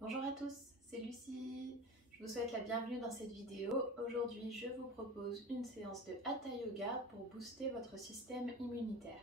Bonjour à tous, c'est Lucie. Je vous souhaite la bienvenue dans cette vidéo. Aujourd'hui, je vous propose une séance de Hatha Yoga pour booster votre système immunitaire.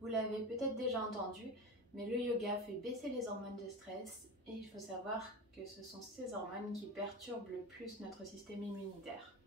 Vous l'avez peut-être déjà entendu, mais le yoga fait baisser les hormones de stress et il faut savoir que ce sont ces hormones qui perturbent le plus notre système immunitaire.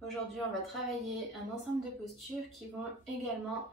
Aujourd'hui, on va travailler un ensemble de postures qui vont également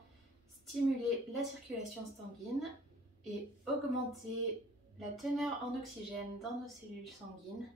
stimuler la circulation sanguine et augmenter la teneur en oxygène dans nos cellules sanguines,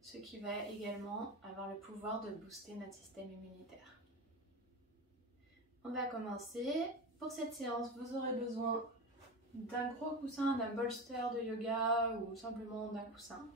ce qui va également avoir le pouvoir de booster notre système immunitaire. On va commencer. Pour cette séance, vous aurez besoin d'un gros coussin, d'un bolster de yoga ou simplement d'un coussin.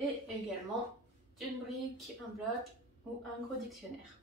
Et également d'une brique, un bloc ou un gros dictionnaire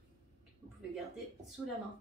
que vous pouvez garder sous la main.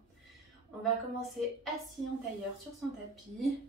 On va commencer assis en tailleur sur son tapis.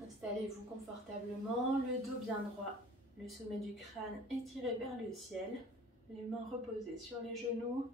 Installez-vous confortablement, le dos bien droit, le sommet du crâne étiré vers le ciel, les mains reposées sur les genoux.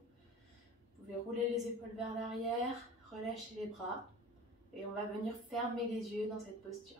Vous pouvez rouler les épaules vers l'arrière, relâcher les bras et on va venir fermer les yeux dans cette posture.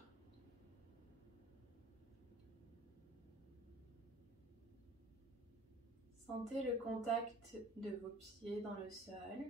Sentez le contact de vos pieds dans le sol.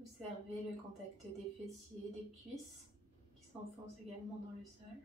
Observez le contact des fessiers, des cuisses qui s'enfoncent également dans le sol.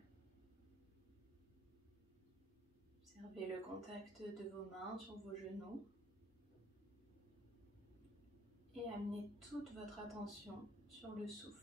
Observez le contact de vos mains sur vos genoux. Et amenez toute votre attention sur le souffle.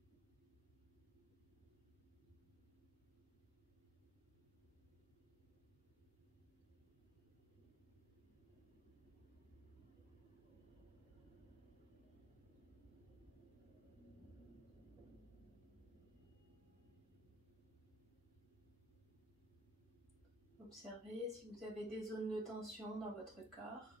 Observez si vous avez des zones de tension dans votre corps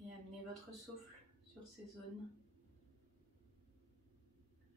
et amenez votre souffle sur ces zones.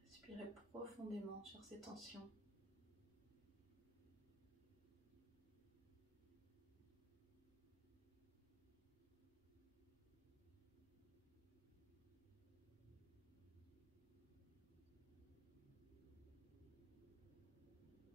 Respirez profondément sur ces tensions.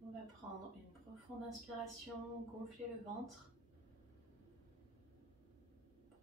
On va prendre une profonde inspiration, gonfler le ventre.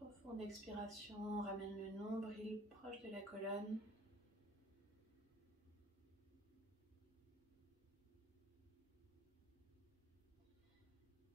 Profonde expiration, on ramène le nombril proche de la colonne.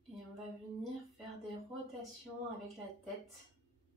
Et on va venir faire des rotations avec la tête,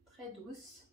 très douces.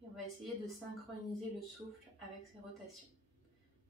Et on va essayer de synchroniser le souffle avec ces rotations.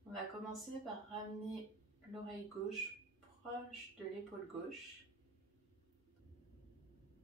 On va commencer par ramener l'oreille gauche proche de l'épaule gauche.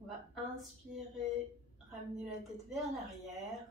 On va inspirer, ramener la tête vers l'arrière,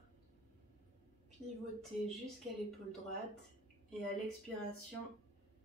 pivoter jusqu'à l'épaule droite et à l'expiration,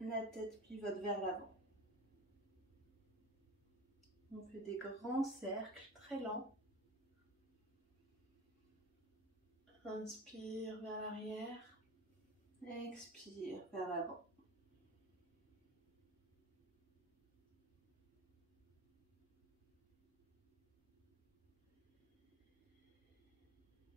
la tête pivote vers l'avant. On fait des grands cercles très lents. Inspire vers l'arrière, expire vers l'avant.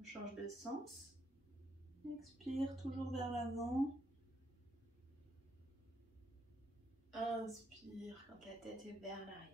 On change de sens. Expire toujours vers l'avant. Inspire quand la tête est vers l'arrière.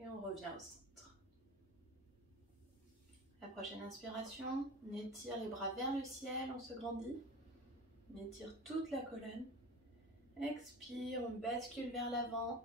Et on revient au centre. La prochaine inspiration, on étire les bras vers le ciel, on se grandit. On étire toute la colonne. Expire, on bascule vers l'avant.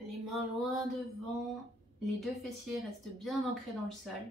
Les mains loin devant. Les deux fessiers restent bien ancrés dans le sol.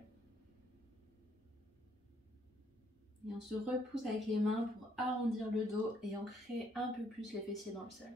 Et on se repousse avec les mains pour arrondir le dos et ancrer un peu plus les fessiers dans le sol.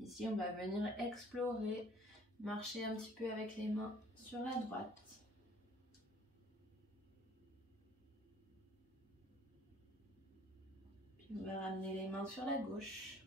Ici, on va venir explorer, marcher un petit peu avec les mains sur la droite. Puis on va ramener les mains sur la gauche.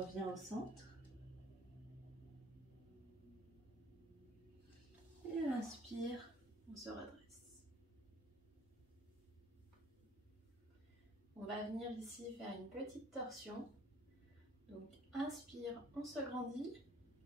revient au centre. Et à l'inspire, on se redresse. On va venir ici faire une petite torsion. Donc inspire, on se grandit.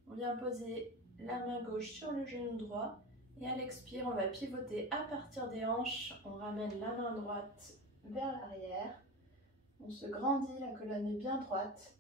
On vient poser la main gauche sur le genou droit. Et à l'expire, on va pivoter à partir des hanches. On ramène la main droite vers l'arrière. On se grandit, la colonne est bien droite.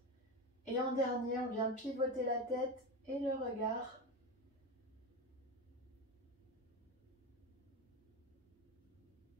Et en dernier, on vient pivoter la tête et le regard.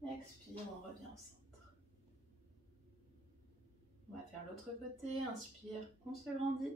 Expire, on revient au centre. On va faire l'autre côté. Inspire, on se grandit.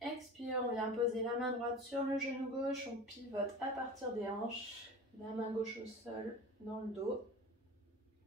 Expire, on vient poser la main droite sur le genou gauche. On pivote à partir des hanches. La main gauche au sol, dans le dos.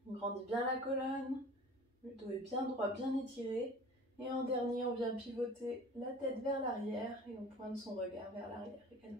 On grandit bien la colonne. Le dos est bien droit, bien étiré. Et en dernier, on vient pivoter la tête vers l'arrière et on pointe son regard vers l'arrière également.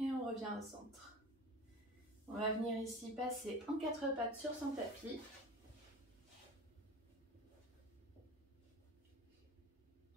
Et on revient au centre. On va venir ici passer en 4 pattes sur son tapis.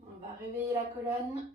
On va réveiller la colonne.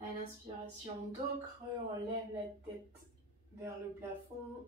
À l'inspiration, dos creux, on lève la tête vers le plafond,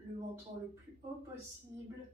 le menton le plus haut possible.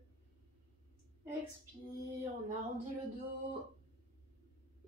Expire, on arrondit le dos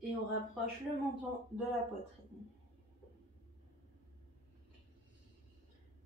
et on rapproche le menton de la poitrine.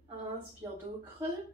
Inspire, dos creux.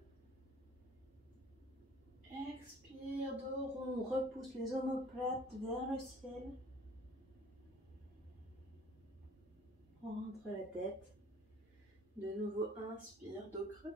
Expire, dos rond, on repousse les omoplates vers le ciel. On rentre la tête. De nouveau, inspire, dos creux.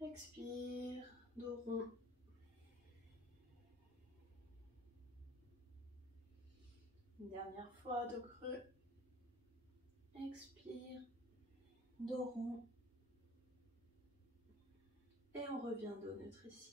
Expire, dos rond. Une dernière fois, dos creux. Expire, dos rond. Et on revient dos neutre ici.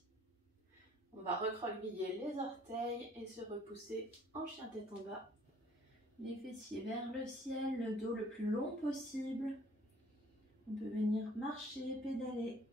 On va recroqueviller les orteils et se repousser en chien tête en bas. Les fessiers vers le ciel, le dos le plus long possible. On peut venir marcher, pédaler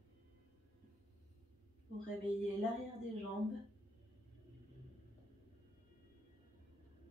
pour réveiller l'arrière des jambes.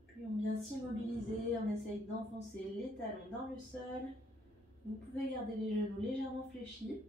Puis on vient s'immobiliser, on essaye d'enfoncer les talons dans le sol. Vous pouvez garder les genoux légèrement fléchis.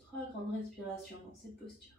3 grandes respirations dans cette posture.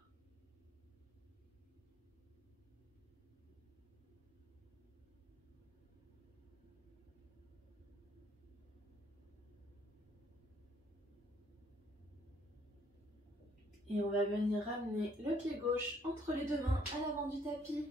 Et on va venir ramener le pied gauche entre les 2 mains à l'avant du tapis.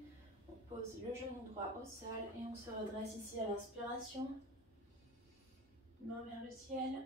On pose le genou droit au sol et on se redresse ici à l'inspiration. Main vers le ciel.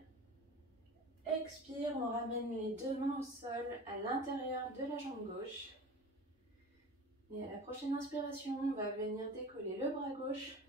Expire, on ramène les 2 mains au sol à l'intérieur de la jambe gauche. Et à la prochaine inspiration, on va venir décoller le bras gauche.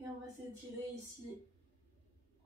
Et on va s'étirer ici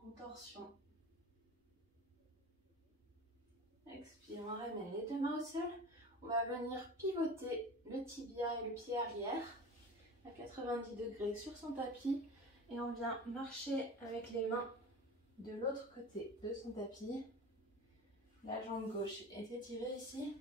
en torsion. Expire, on ramène les 2 mains au sol. On va venir pivoter le tibia et le pied arrière à 90 degrés sur son tapis. Et on vient marcher avec les mains de l'autre côté de son tapis. La jambe gauche est étirée ici.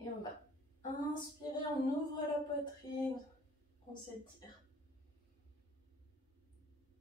Et on va inspirer, on ouvre la poitrine, on s'étire.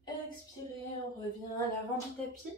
Expirez, on revient à l'avant du tapis.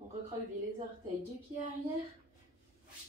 On recroqueville les orteils du pied arrière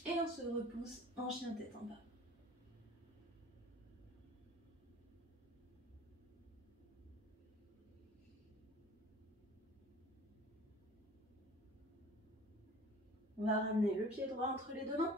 et on se repousse en chien tête en bas. On va ramener le pied droit entre les 2 mains.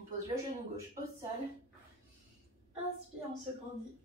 On pose le genou gauche au sol. Inspire, on se grandit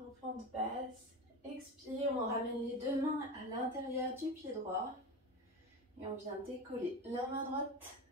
en fente basse. Expire, on ramène les 2 mains à l'intérieur du pied droit. Et on vient décoller la main droite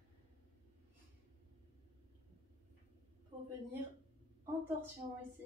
pour venir en torsion ici.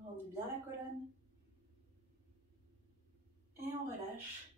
On grandit bien la colonne. Et on relâche.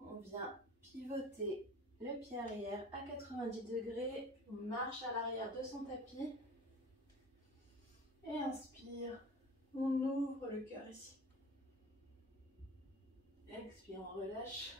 On vient pivoter le pied arrière à 90 degrés. On marche à l'arrière de son tapis. Et inspire, on ouvre le cœur ici. Expire, on relâche.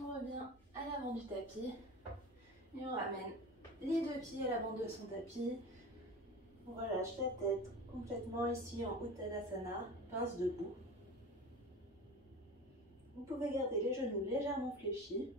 On revient à l'avant du tapis. Et on ramène les deux pieds à l'avant de son tapis. On relâche la tête complètement ici en Uttanasana, pince debout. Vous pouvez garder les genoux légèrement fléchis.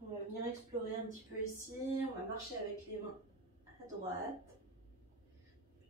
On va venir explorer un petit peu ici. On va marcher avec les mains à droite.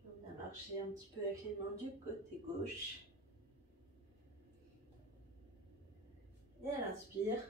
Puis on va marcher un petit peu avec les mains du côté gauche. Et à l'inspire,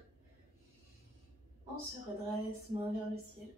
on se redresse, main vers le ciel.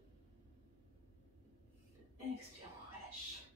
Expire, on relâche.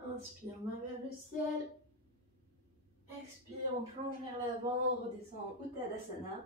Inspire, main vers le ciel. Expire, on plonge vers l'avant, on redescend en Uttanasana.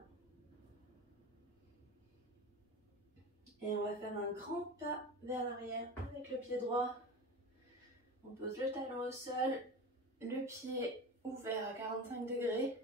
Et on va faire un grand pas vers l'arrière avec le pied droit. On pose le talon au sol, le pied ouvert à 45 degrés,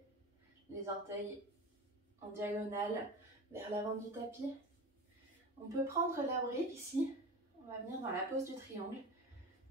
les orteils en diagonale vers l'avant du tapis. On peut prendre la brique ici. On va venir dans la pose du triangle.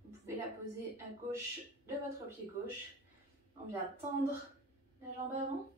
Vous pouvez la poser à gauche de votre pied gauche. On vient tendre la jambe avant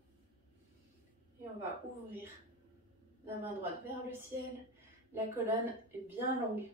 et on va ouvrir la main droite vers le ciel. La colonne est bien longue.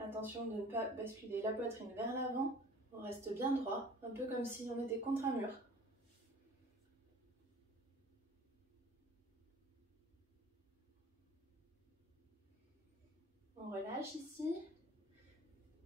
Attention de ne pas basculer la poitrine vers l'avant. On reste bien droit, un peu comme si on était contre un mur. On relâche ici.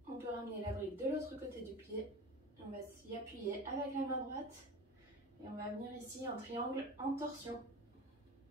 On peut ramener la brique de l'autre côté du pied. On va s'y appuyer avec la main droite. Et on va venir ici en triangle en torsion.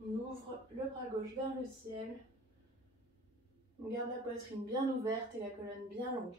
On ouvre le bras gauche vers le ciel. On garde la poitrine bien ouverte et la colonne bien longue.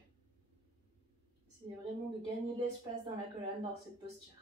Essayez vraiment de gagner de l'espace dans la colonne dans cette posture.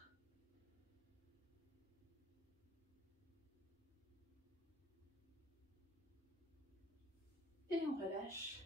Et on relâche.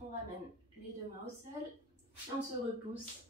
On ramène les deux mains au sol. Et on se repousse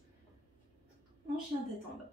en chien tête en bas.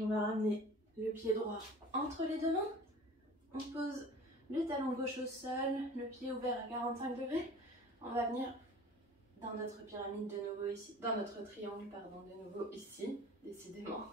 On va ramener le pied droit entre les deux mains. On pose le talon gauche au sol, le pied ouvert à 45 degrés. On va venir dans notre pyramide de nouveau ici, dans notre triangle, pardon, de nouveau ici, décidément.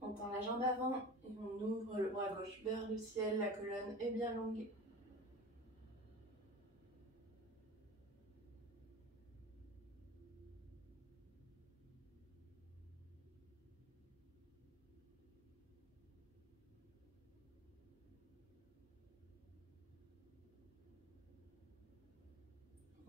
On tend la jambe avant et on ouvre le bras gauche vers le ciel, la colonne est bien longue.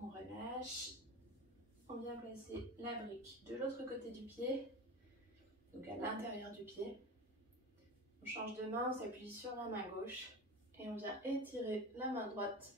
On relâche. On vient placer la brique de l'autre côté du pied, donc à l'intérieur du pied. On change de main, on s'appuie sur la main gauche et on vient étirer la main droite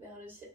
vers le ciel.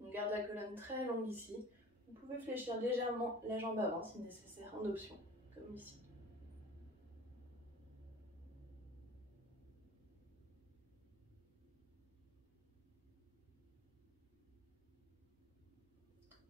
On garde la colonne très longue ici. Vous pouvez fléchir légèrement la jambe avant si nécessaire, en option, comme ici.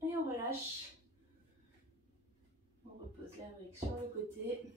Et on relâche. On repose la brique sur le côté.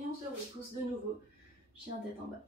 Et on se repousse de nouveau, chien tête en bas.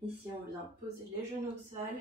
Ici, on vient poser les genoux au sol.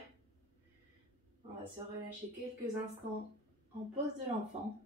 On va se relâcher quelques instants en pose de l'enfant.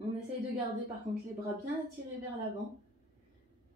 On essaye de garder par contre les bras bien étirés vers l'avant,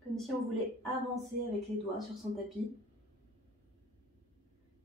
comme si on voulait avancer avec les doigts sur son tapis.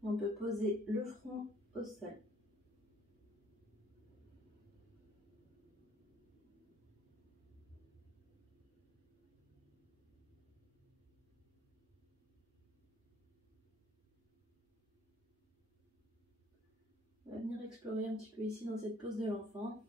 Et on peut poser le front au sol. On va venir explorer un petit peu ici dans cette pose de l'enfant.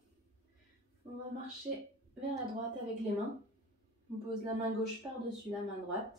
On va marcher vers la droite avec les mains. On pose la main gauche par-dessus la main droite.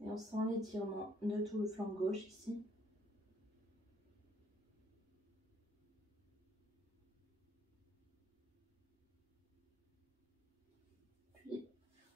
Et on sent l'étirement de tout le flanc gauche ici.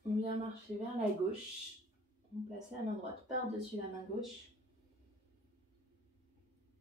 On vient marcher vers la gauche. On place la main droite par-dessus la main gauche.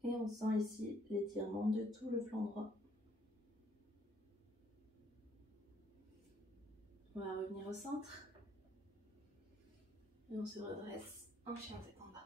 Et on sent ici l'étirement de tout le flanc droit. On va revenir au centre. Et on se redresse en chien tête en bas.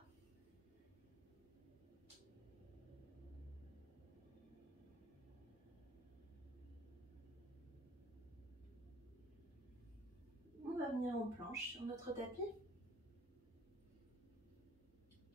On va venir en planche sur notre tapis.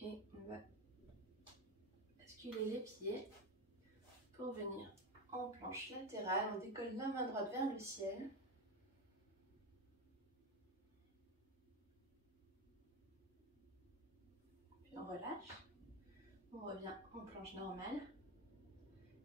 Et on va basculer les pieds pour venir en planche latérale. On décolle la main droite vers le ciel. Puis on relâche. On revient en planche normale.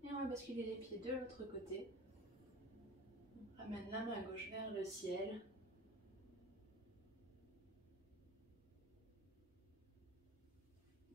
Et on va basculer les pieds de l'autre côté. On ramène la main gauche vers le ciel.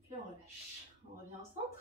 Puis on relâche. On revient au centre.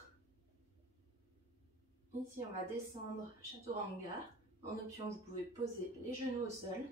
Ici, on va descendre chaturanga. En option, vous pouvez poser les genoux au sol.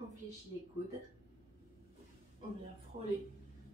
On fléchit les coudes. On vient frôler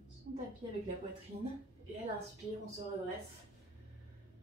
son tapis avec la poitrine. Et à l'inspire, on se redresse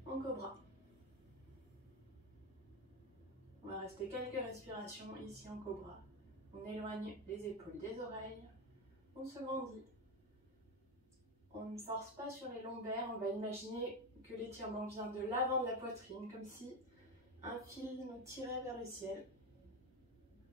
en cobra. On va rester quelques respirations ici en cobra. On éloigne les épaules des oreilles. On se grandit. On ne force pas sur les lombaires. On va imaginer que l'étirement vient de l'avant de la poitrine, comme si un fil nous tirait vers le ciel,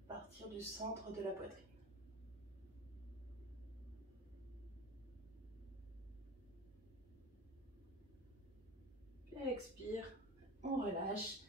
à partir du centre de la poitrine. Puis à l'expire, on relâche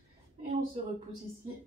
et on se repousse ici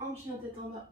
en chien tête en bas.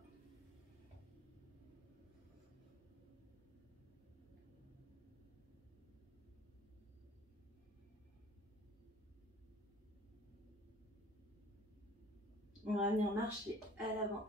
On va venir marcher à l'avant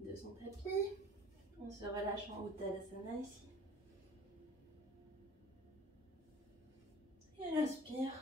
de son tapis. On se relâche en Uttanasana ici. Et à l'inspire,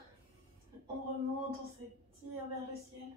on remonte, on s'étire vers le ciel.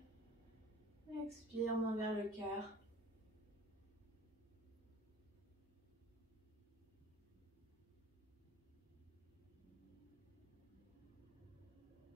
Expire, main vers le cœur.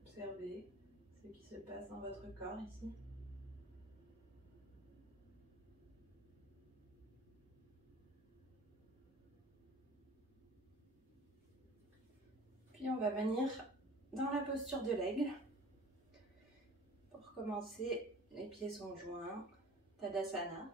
Observez ce qui se passe dans votre corps ici. Puis on va venir dans la posture de l'aigle. Pour commencer, les pieds sont joints, Tadasana.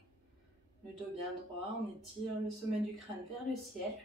Le dos bien droit, on étire le sommet du crâne vers le ciel.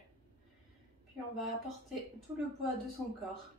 Puis on va apporter tout le poids de son corps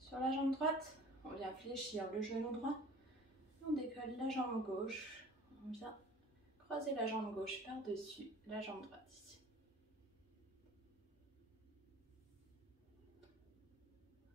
sur la jambe droite. On vient fléchir le genou droit. On décolle la jambe gauche. On vient croiser la jambe gauche par-dessus la jambe droite ici.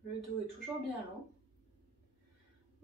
Le dos est toujours bien long.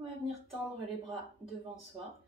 On va venir tendre les bras devant soi.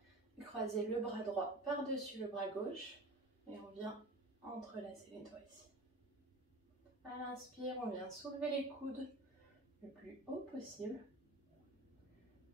Croiser le bras droit par-dessus le bras gauche. Et on vient entrelacer les doigts ici. À l'inspire, on vient soulever les coudes le plus haut possible.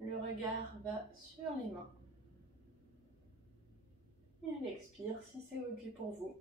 Le regard va sur les mains. Et à l'expire, si c'est ok pour vous,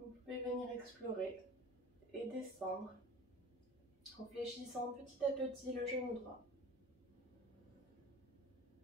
vous pouvez venir explorer et descendre en fléchissant petit à petit le genou droit.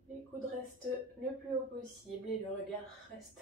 Les coudes restent le plus haut possible et le regard reste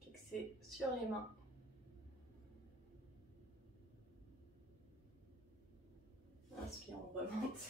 fixé sur les mains. Inspire, on remonte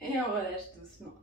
et on relâche doucement.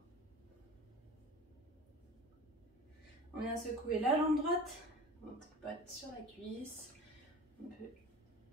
On vient secouer la jambe droite, on tapote sur la cuisse. On peut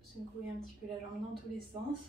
secouer un petit peu la jambe dans tous les sens.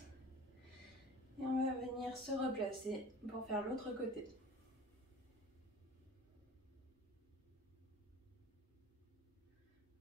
Et on va venir se replacer pour faire l'autre côté.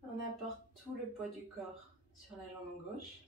On apporte tout le poids du corps sur la jambe gauche.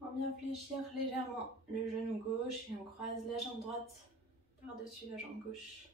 On vient fléchir légèrement le genou gauche et on croise la jambe droite par-dessus la jambe gauche.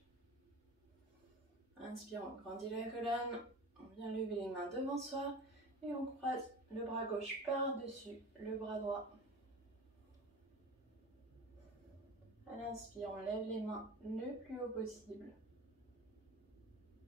Inspire, on grandit la colonne. On vient lever les mains devant soi et on croise le bras gauche par-dessus le bras droit. À l'inspire, on lève les mains le plus haut possible.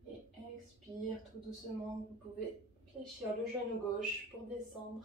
Et expire tout doucement, vous pouvez fléchir le genou gauche pour descendre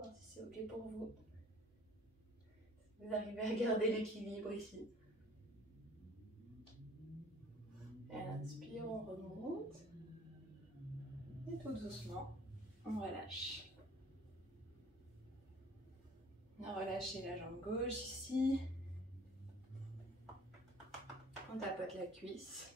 Voir si c'est ok pour vous. Vous arrivez à garder l'équilibre ici. Et à l'inspire, on remonte. Et tout doucement, on relâche. On a relâché la jambe gauche ici. On tapote la cuisse.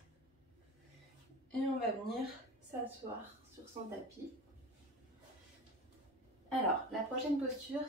Et on va venir s'asseoir sur son tapis. Alors, la prochaine posture,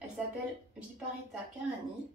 elle s'appelle Viparita Karani.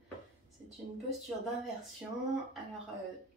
C'est une posture d'inversion. Alors,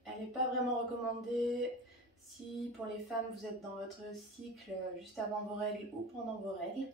elle n'est pas vraiment recommandée si pour les femmes vous êtes dans votre cycle juste avant vos règles ou pendant vos règles.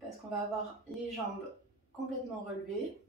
Parce qu'on va avoir les jambes complètement relevées.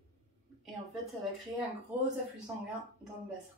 Et en fait, ça va créer un gros afflux sanguin dans le bassin.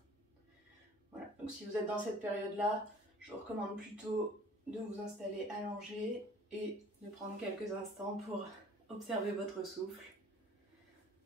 Voilà, donc si vous êtes dans cette période-là, je vous recommande plutôt de vous installer allongé et de prendre quelques instants pour observer votre souffle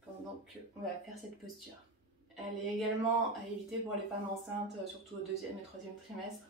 pendant qu'on va faire cette posture. Elle est également à éviter pour les femmes enceintes, surtout au 2e et 3e trimestre,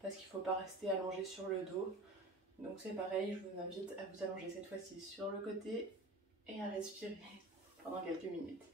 parce qu'il ne faut pas rester allongé sur le dos. Donc c'est pareil, je vous invite à vous allonger cette fois-ci sur le côté et à respirer pendant quelques minutes.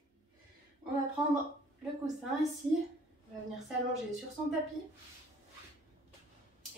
On va prendre le coussin ici. On va venir s'allonger sur son tapis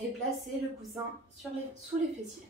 et placer le coussin sous les fessiers.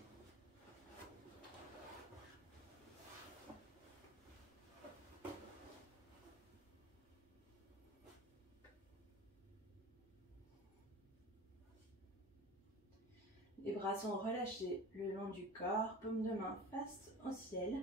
Les bras sont relâchés le long du corps, paume de main face au ciel.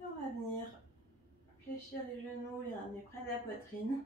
Et on va venir fléchir les genoux, les ramener près de la poitrine,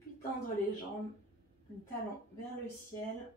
puis tendre les jambes, le talon vers le ciel.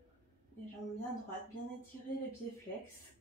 Les jambes bien droites, bien étirées, les pieds flex.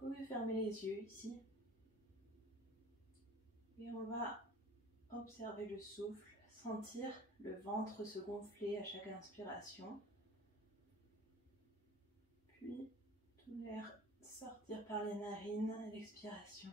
Vous pouvez fermer les yeux ici. Et on va observer le souffle, sentir le ventre se gonfler à chaque inspiration. Puis tout l'air sortir par les narines à l'expiration.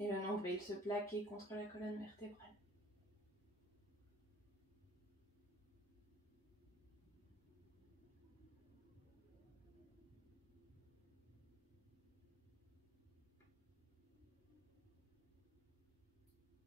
Et le nombril se plaquer contre la colonne vertébrale.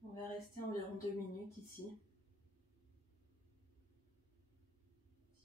On va rester environ 2 minutes ici.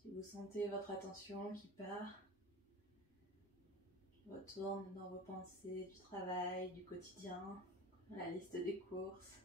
Si vous sentez votre attention qui part, qui retourne dans vos pensées du travail, du quotidien, la liste des courses,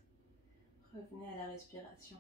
revenez à la respiration.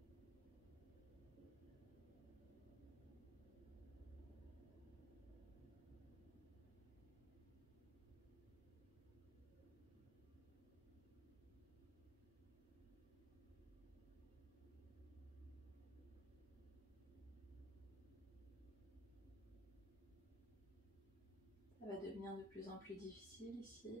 Ça va devenir de plus en plus difficile ici.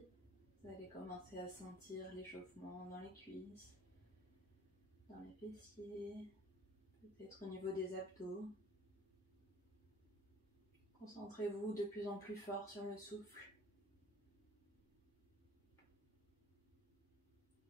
Vous allez commencer à sentir l'échauffement dans les cuisses, dans les fessiers, peut-être au niveau des abdos. Concentrez-vous de plus en plus fort sur le souffle.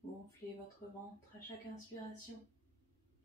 Gonflez votre ventre à chaque inspiration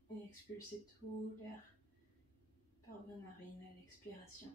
et expulsez tout l'air par vos narines à l'expiration.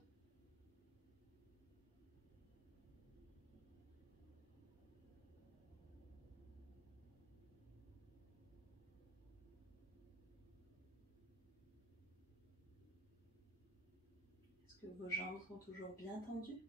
Est-ce que vos jambes sont toujours bien tendues ?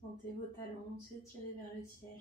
Sentez vos talons s'étirer vers le ciel.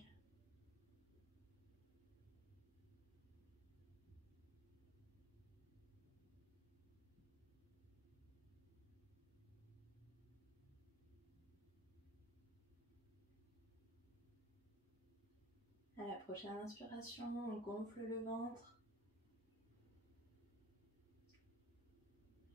À la prochaine inspiration, on gonfle le ventre.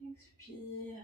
Expire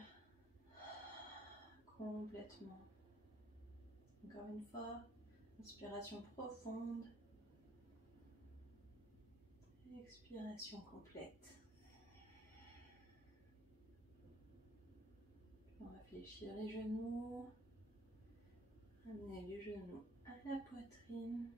complètement. Encore une fois, inspiration profonde. Expiration complète. fléchir les genoux. Amener les genoux à la poitrine.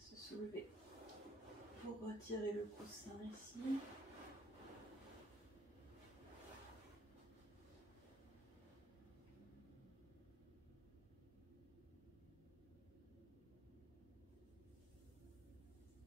Se soulever pour retirer le coussin ici.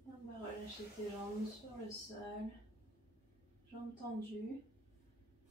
On va relâcher tes jambes sur le sol, jambes tendues.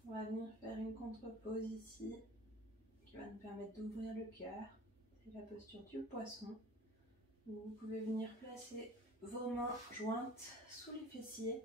On va venir faire une contre-pose ici qui va nous permettre d'ouvrir le cœur. C'est la posture du poisson. Vous pouvez venir placer vos mains jointes sous les fessiers.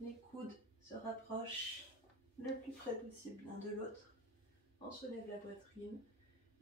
Les coudes se rapprochent le plus près possible l'un de l'autre. On soulève la poitrine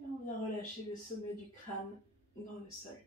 et on vient relâcher le sommet du crâne dans le sol.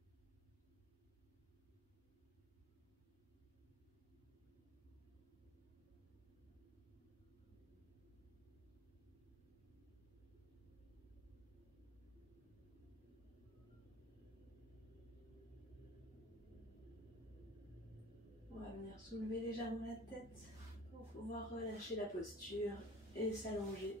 On va venir soulever légèrement la tête pour pouvoir relâcher la posture et s'allonger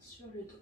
sur le dos.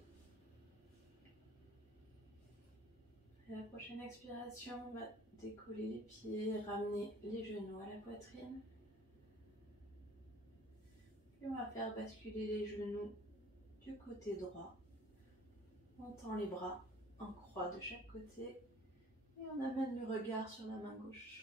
À la prochaine expiration, on va décoller les pieds, ramener les genoux à la poitrine. Puis on va faire basculer les genoux du côté droit. On tend les bras en croix de chaque côté et on amène le regard sur la main gauche.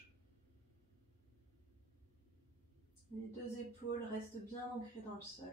Les deux épaules restent bien ancrées dans le sol.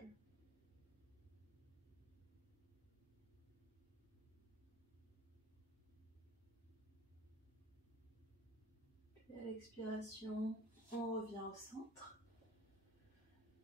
Puis à l'expiration, on revient au centre.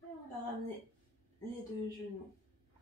Et on va ramener les deux genoux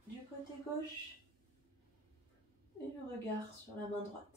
du côté gauche et le regard sur la main droite.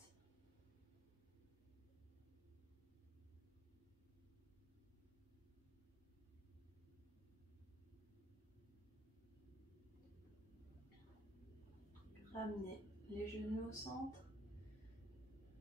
Ramener les genoux au centre.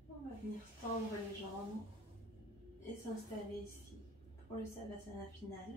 On va venir tendre les jambes et s'installer ici pour le Savasana final.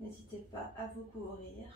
N'hésitez pas à vous couvrir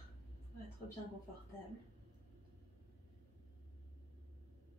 pour être bien confortable.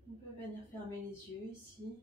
On peut venir fermer les yeux ici.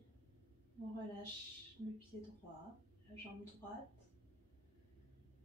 On relâche le pied droit, la jambe droite,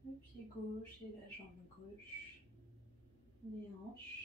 le pied gauche et la jambe gauche, les hanches.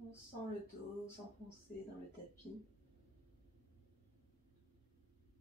On sent le dos s'enfoncer dans le tapis.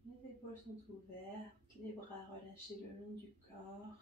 Les épaules sont ouvertes, les bras relâchés le long du corps,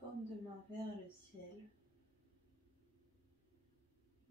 paume de main vers le ciel.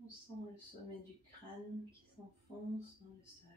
On sent le sommet du crâne qui s'enfonce dans le sol.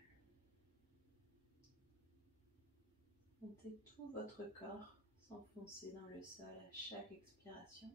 Sentez tout votre corps s'enfoncer dans le sol à chaque expiration.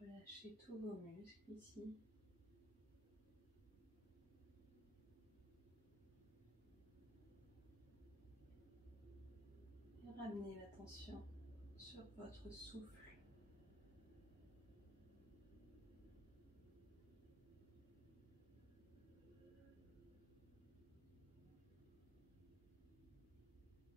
Relâchez tous vos muscles ici. Et ramenez l'attention sur votre souffle.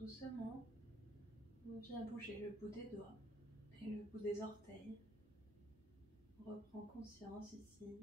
doucement, on vient bouger le bout des doigts et le bout des orteils. On reprend conscience ici.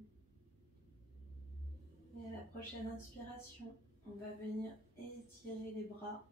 Et à la prochaine inspiration, on va venir étirer les bras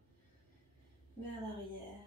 vers l'arrière.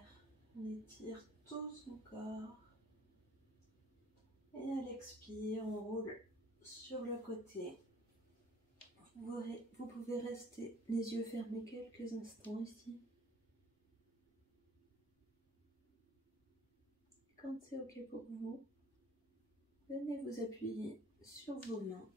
On étire tout son corps. Et à l'expire, on roule sur le côté. Vous pouvez rester les yeux fermés quelques instants ici. Quand c'est OK pour vous, venez vous appuyer sur vos mains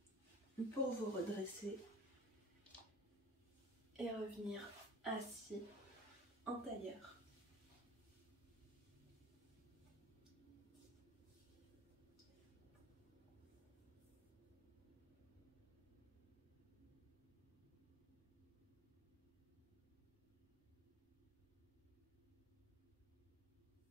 pour vous redresser et revenir assis en tailleur.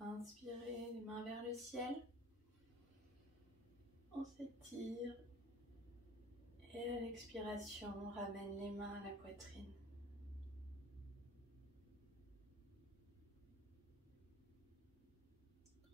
Inspirez, les mains vers le ciel. On s'étire. Et à l'expiration, on ramène les mains à la poitrine.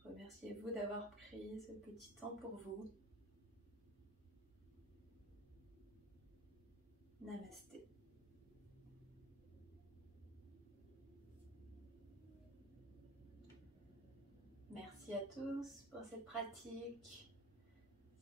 Remerciez-vous d'avoir pris ce petit temps pour vous. Namasté. Merci à tous pour cette pratique.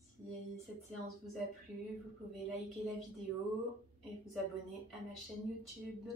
Si cette séance vous a plu, vous pouvez liker la vidéo et vous abonner à ma chaîne YouTube.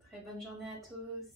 Très bonne journée à tous.